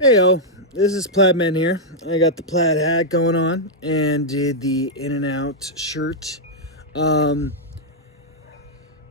Heyo, this is Plaidman here. I got the plaid hat going on and did the In and Out shirt. What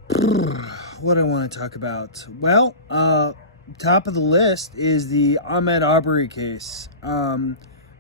I want to talk about? Well, top of the list is the Ahmed Aubrey case. For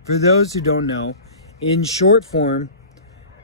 those who don't know, in short form,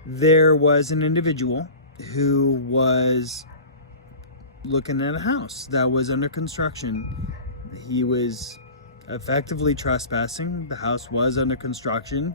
there was an individual who was looking at a house that was under construction. He was effectively trespassing. The house was under construction,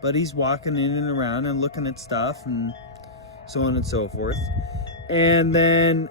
but he's walking in and around and looking at stuff and so on and so forth. And then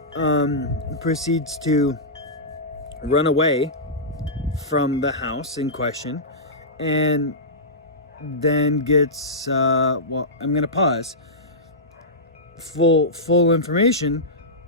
proceeds to run away from the house in question, and then gets well, I'm gonna pause. Full information.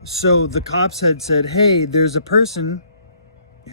So the cops had said, hey, there's a person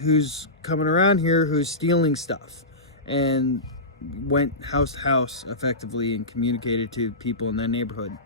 who's coming around here who's stealing stuff, and went house to house effectively and communicated to people in that neighborhood.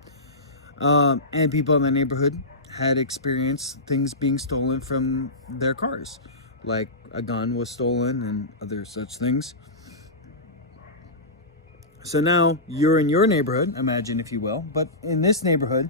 And people in the neighborhood had experienced things being stolen from their cars, like a gun was stolen and other such things. So now you're in your neighborhood, imagine if you will, but in this neighborhood,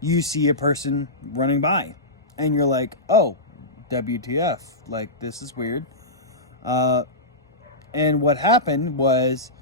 you see a person running by, and you're like, oh, WTF, like, this is weird. And what happened was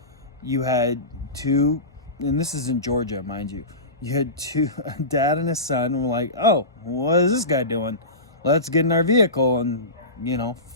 you had two, and this is in Georgia, mind you, you had two, a dad and a son, were like, oh, what is this guy doing? Let's get in our vehicle and,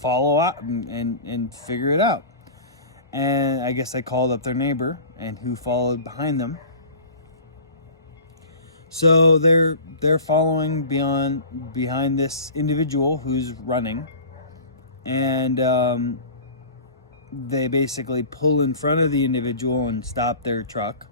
follow out and figure it out. And I guess they called up their neighbor, and who followed behind them. So they're following behind this individual who's running, and they basically pull in front of the individual and stop their truck.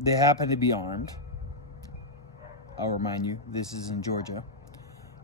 They happen to be armed. I'll remind you, this is in Georgia.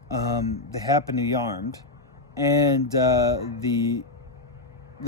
They happen to be armed, and the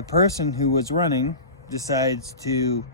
person who was running decides to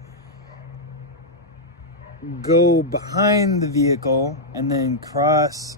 go behind the vehicle and then cross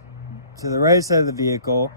to the right side of the vehicle.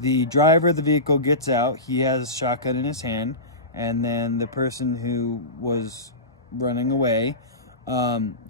The driver of the vehicle gets out. He has a shotgun in his hand, and then the person who was running away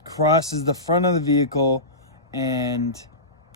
crosses the front of the vehicle and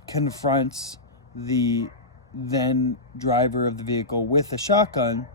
confronts the then driver of the vehicle with a shotgun.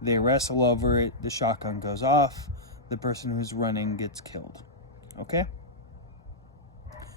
They wrestle over it. The shotgun goes off. The person who's running gets killed. Okay?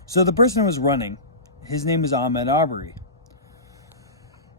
So the person who was running, his name is Ahmed Aubrey.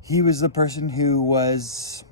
He was the person who was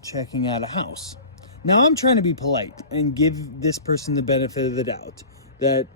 checking out a house. Now I'm trying to be polite and give this person the benefit of the doubt that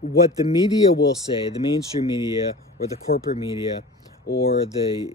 what the media will say, the mainstream media or the corporate media or the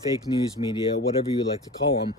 fake news media, whatever you like to call them,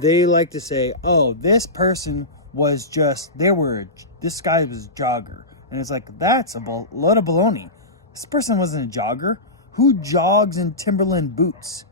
they like to say, oh, this person was just, this guy was a jogger. And it's like, that's a load of baloney. This person wasn't a jogger. Who jogs in Timberland boots?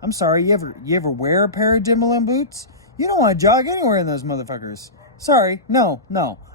I'm sorry, you ever wear a pair of Timberland boots? You don't want to jog anywhere in those motherfuckers. Sorry, no.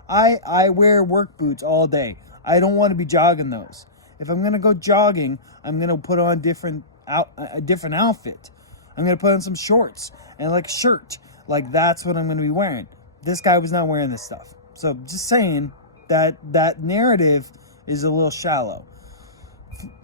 I wear work boots all day. I don't want to be jogging those. If I'm going to go jogging, I'm going to put on a different outfit. I'm going to put on some shorts and like a shirt. Like, that's what I'm going to be wearing. This guy was not wearing this stuff. So just saying that narrative is a little shallow.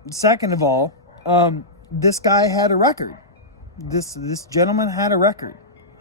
Second of all, this guy had a record. This gentleman had a record,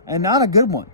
and not a good one.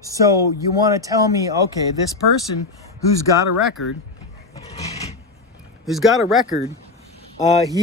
So you want to tell me, okay, this person who's got a record, he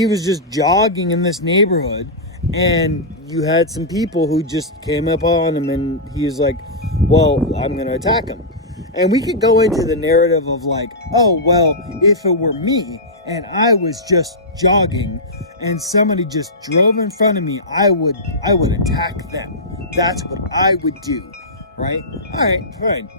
was just jogging in this neighborhood, and you had some people who just came up on him, and he was like, well, I'm going to attack him. And we could go into the narrative of like, oh, well, if it were me and I was just jogging and somebody just drove in front of me, I would attack them. That's what I would do, right? All right, fine.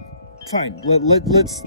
Let's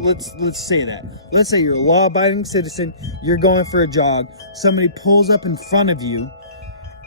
say that. Let's say you're a law-abiding citizen. You're going for a jog. Somebody pulls up in front of you,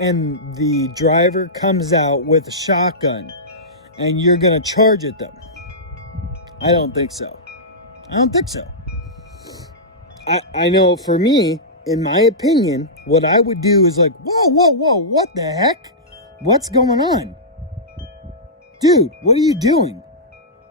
and the driver comes out with a shotgun, and you're gonna charge at them. I don't think so. I know for me, in my opinion, what I would do is like, whoa, what the heck? What's going on? dude, what are you doing?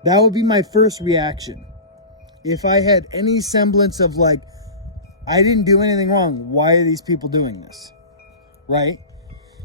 That would be my first reaction. If I had any semblance of like, I didn't do anything wrong, why are these people doing this? Right?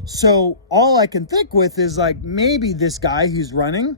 So all I can think with is like, maybe this guy who's running,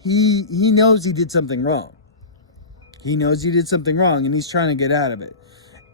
he knows he did something wrong. He knows he did something wrong and he's trying to get out of it.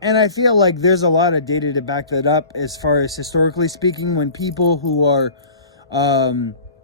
And I feel like there's a lot of data to back that up as far as historically speaking, when people who are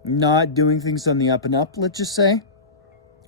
not doing things on the up and up, let's just say,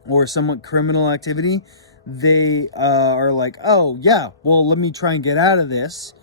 or somewhat criminal activity, they are like, oh yeah, well, let me try and get out of this.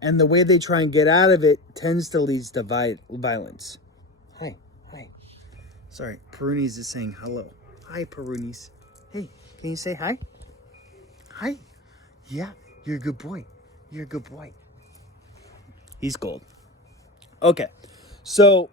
And the way they try and get out of it tends to lead to violence. Hi. Sorry, Peroonies is saying hello. Hi, Peroonies. Hey, can you say hi? Hi. Yeah, you're a good boy. You're a good boy. He's gold. Okay, so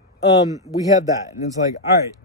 we have that, and it's like, all right,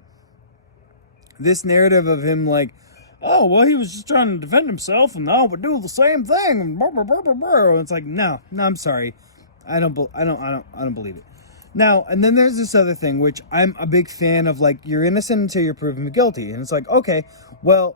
this narrative of him like, oh, well, he was just trying to defend himself, and now we're doing the same thing. And it's like, no, I'm sorry, I don't believe it. Now, and then there's this other thing, which I'm a big fan of, like, you're innocent until you're proven guilty, and it's like, okay, well,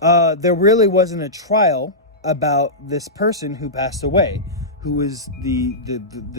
there really wasn't a trial about this person who passed away, who was the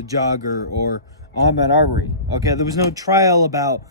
jogger or Ahmed Arbery. Okay, there was no trial about,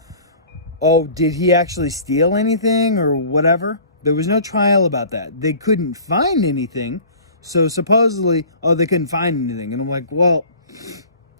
oh, did he actually steal anything or whatever? There was no trial about that. They couldn't find anything. So supposedly, oh, they couldn't find anything. And I'm like, well,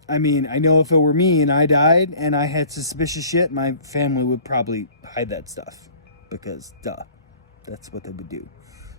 I mean, I know if it were me and I died and I had suspicious shit, my family would probably hide that stuff. Because, duh, that's what they would do.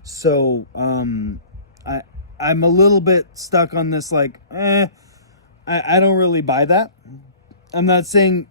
So, I'm a little bit stuck on this, like, I don't really buy that. I'm not saying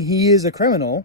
he is a criminal.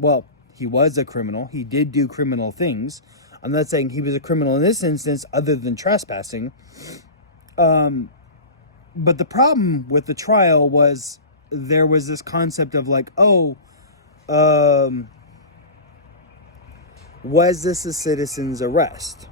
Well, he was a criminal. He did do criminal things. I'm not saying he was a criminal in this instance other than trespassing. But the problem with the trial was there was this concept of like, oh, was this a citizen's arrest?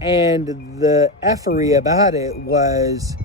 And the effery about it was,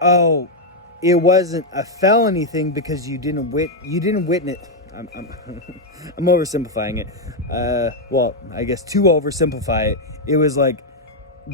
oh, it wasn't a felony thing because you didn't witness. I'm oversimplifying it. Well, I guess to oversimplify it, it was like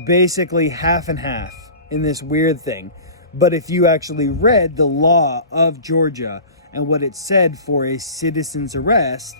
basically half and half in this weird thing. But if you actually read the law of Georgia and what it said for a citizen's arrest,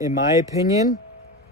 in my opinion,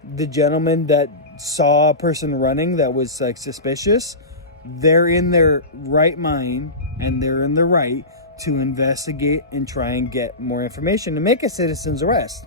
the gentleman that saw a person running that was like suspicious, they're in their right mind and they're in the right to investigate and try and get more information to make a citizen's arrest.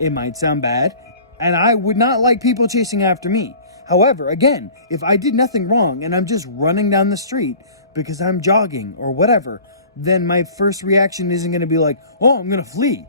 It might sound bad, and I would not like people chasing after me. However, again, if I did nothing wrong and I'm just running down the street because I'm jogging or whatever, then my first reaction isn't going to be like, oh, I'm going to flee.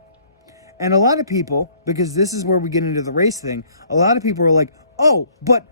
And a lot of people, because this is where we get into the race thing, a lot of people are like, oh, but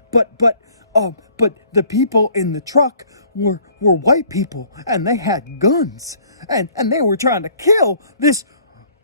the people in the truck were white people and they had guns and they were trying to kill this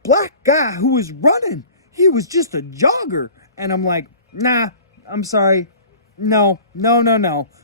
black guy who was running. He was just a jogger. And I'm like, nah, I'm sorry. No.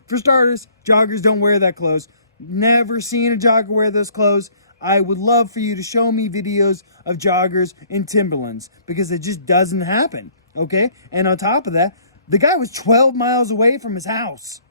For starters, joggers don't wear that clothes. Never seen a jogger wear those clothes. I would love for you to show me videos of joggers in Timberlands because it just doesn't happen, okay? And on top of that, the guy was 12 miles away from his house.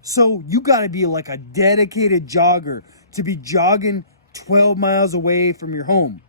So you got to be like a dedicated jogger to be jogging 12 miles away from your home,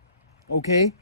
okay?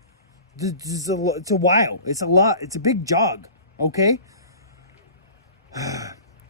It's a while. It's a lot. It's a big jog, okay?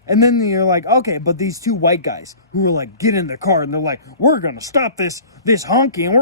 And then you're like, okay, but these two white guys who were like, get in the car, and they're like, we're gonna stop this honky, and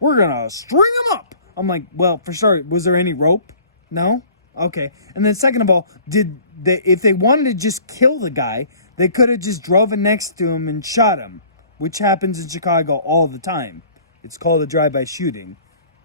we're gonna string them up. I'm like, well, for sure, was there any rope? No? Okay. And then second of all, if they wanted to just kill the guy, they could have just drove next to him and shot him, which happens in Chicago all the time. It's called a drive-by shooting.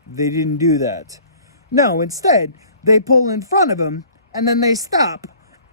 They didn't do that. No, instead, they pull in front of him, and then they stop.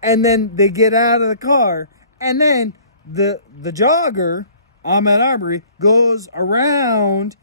And then they get out of the car, and then the jogger, Ahmed Arbery, goes around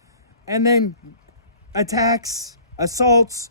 and then attacks, assaults,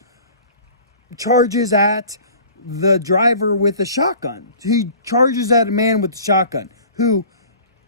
charges at the driver with a shotgun. He charges at a man with a shotgun who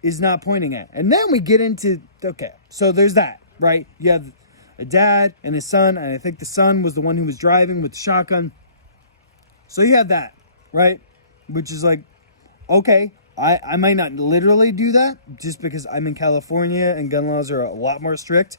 is not pointing at. And then we get into, okay, so there's that, right? You have a dad and his son, and I think the son was the one who was driving with the shotgun. So you have that, right? Which is like, okay, I might not literally do that just because I'm in California and gun laws are a lot more strict.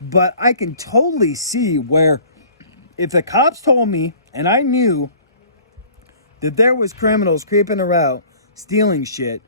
But I can totally see where if the cops told me and I knew that there was criminals creeping around stealing shit,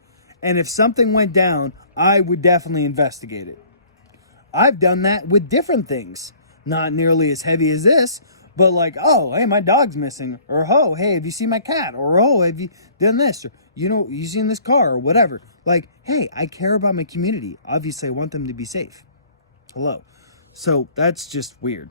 and if something went down, I would definitely investigate it. I've done that with different things. Not nearly as heavy as this, but like, oh, hey, my dog's missing. Or, oh, hey, have you seen my cat? Or, oh, have you done this? Or, you seen this car? Or whatever. Like, hey, I care about my community. Obviously, I want them to be safe. Hello. So that's just weird.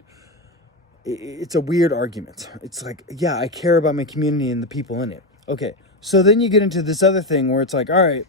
It's a weird argument. It's like, yeah, I care about my community and the people in it. Okay, so then you get into this other thing where it's like, all right,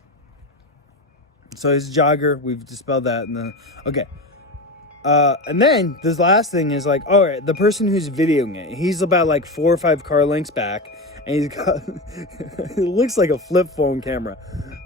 so he's a jogger. We've dispelled that. Okay. And then this last thing is like, all right, the person who's videoing it, he's about like 4 or 5 car lengths back, and he's got, it looks like a flip phone camera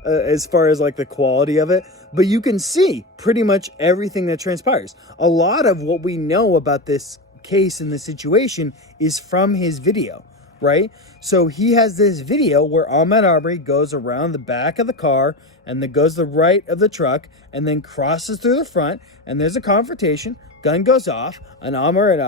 as far as like the quality of it, but you can see pretty much everything that transpires. A lot of what we know about this case and the situation is from his video, right? So he has this video where Ahmed Arbery goes around the back of the car and then goes the right of the truck and then crosses through the front, and there's a confrontation, gun goes off, and Ahmed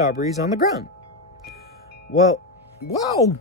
Arbery's on the ground. Well, whoa.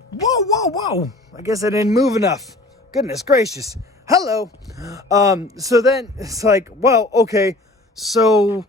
I guess I didn't move enough. Goodness gracious. Hello. So then it's like, well, okay, so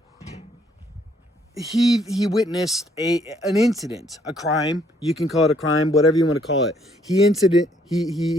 he witnessed an incident, a crime. You can call it a crime, whatever you want to call it. He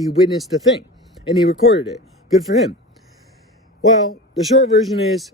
witnessed the thing, and he recorded it. Good for him. Well, the short version is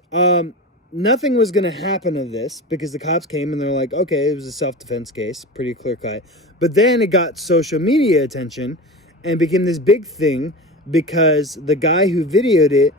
nothing was going to happen of this because the cops came and they're like, okay, it was a self-defense case, pretty clear-cut. But then it got social media attention and became this big thing because the guy who videoed it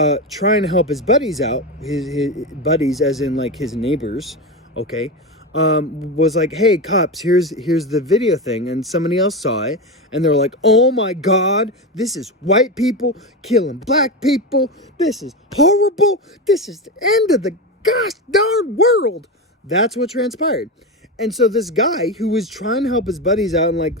trying to help his buddies out, his buddies as in like his neighbors, okay, was like, hey, cops, here's the video thing, and somebody else saw it, and they're like, oh my God, this is white people killing black people, this is horrible, this is the end of the gosh darn world. That's what transpired. And so this guy who was trying to help his buddies out and like,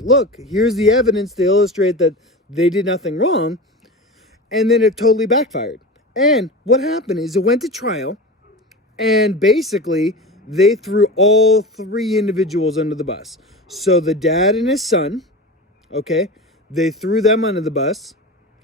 look, here's the evidence to illustrate that they did nothing wrong, and then it totally backfired. And what happened is it went to trial, and basically they threw all 3 individuals under the bus. So the dad and his son, okay, they threw them under the bus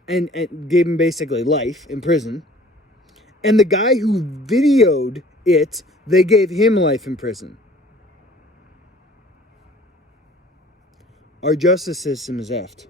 and gave him basically life in prison. And the guy who videoed it, they gave him life in prison. Our justice system is effed.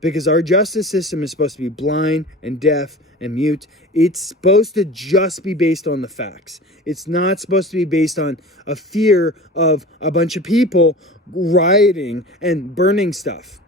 Because our justice system is supposed to be blind and deaf and mute. It's supposed to just be based on the facts. It's not supposed to be based on a fear of a bunch of people rioting and burning stuff.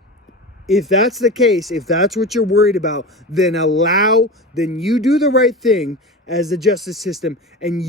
If that's the case, if that's what you're worried about, then you do the right thing as the justice system, and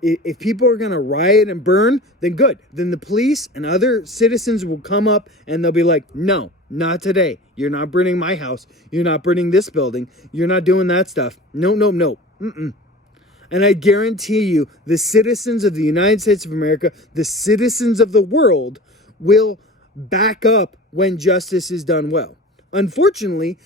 if people are going to riot and burn, then good. Then the police and other citizens will come up and they'll be like, no, not today. You're not burning my house. You're not burning this building. You're not doing that stuff. No. And I guarantee you, the citizens of the United States of America, the citizens of the world, will back up when justice is done well. Unfortunately,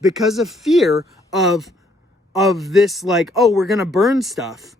because of fear of this, like, oh, we're going to burn stuff,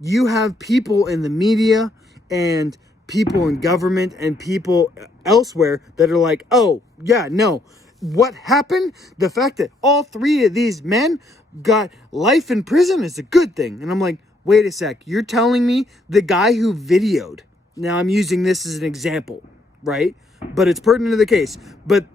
you have people in the media and people in government and people elsewhere that are like, oh, yeah, no. What happened? The fact that all 3 of these men got life in prison is a good thing. And I'm like, wait a sec. You're telling me the guy who videoed, now I'm using this as an example, right? But it's pertinent to the case. But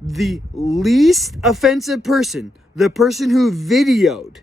the least offensive person, the person who videoed,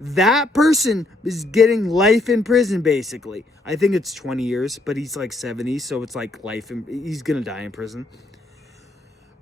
that person is getting life in prison, basically. I think it's 20 years, but he's like 70, so it's like he's going to die in prison.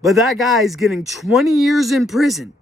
But that guy is getting 20 years in prison.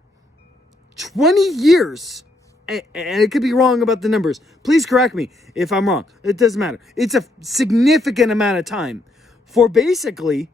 20 years. And it could be wrong about the numbers. Please correct me if I'm wrong. It doesn't matter. It's a significant amount of time for basically,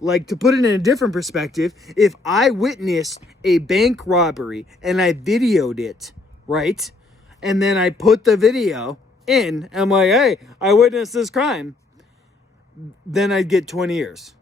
like, to put it in a different perspective, if I witnessed a bank robbery and I videoed it, right? And then I put the video in, I'm like, hey, I witnessed this crime, then I'd get 20 years.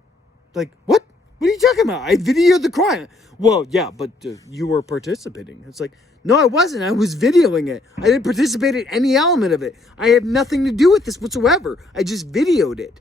Like, what? What are you talking about? I videoed the crime. Well, yeah, but you were participating. It's like, no, I wasn't. I was videoing it. I didn't participate in any element of it. I have nothing to do with this whatsoever. I just videoed it.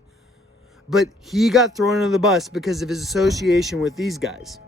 But he got thrown under the bus because of his association with these guys.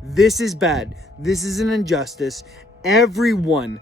This is bad. This is an injustice. Everyone,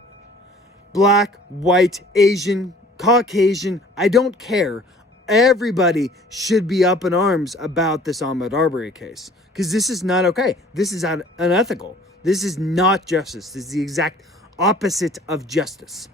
black, white, Asian, Caucasian, I don't care. Everybody should be up in arms about this Ahmed Arbery case. Because this is not okay. This is unethical. This is not justice. This is the exact opposite of justice.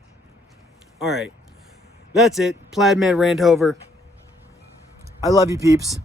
All right. That's it. Plaid Man rant over. I love you, peeps.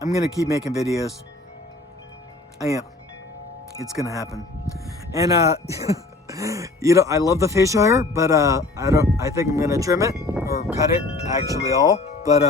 I'm going to keep making videos. I am. It's going to happen. And, you know, I love the facial hair, but I think I'm going to trim it or cut it, actually all. But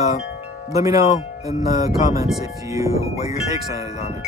let me know in the comments what your takes on it.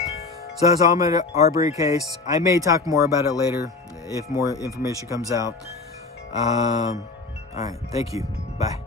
So that's Ahmed Arbery case. I may talk more about it later if more information comes out. All right. Thank you. Bye.